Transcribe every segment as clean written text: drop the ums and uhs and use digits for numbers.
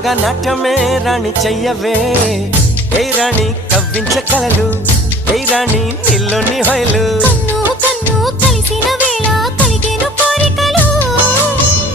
నాగా నాట్యమే రాణి చెయ్యవే ఏ రాణి కవ్వించ కలలు ఏ రాణి నీలోని హొయలు కన్ను కన్ను కలిసిన వేళ కలిగేను కోరికలు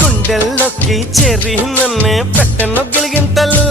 గుండెల్లోకి చేరి నన్నే పెట్టను గిలిగింతలు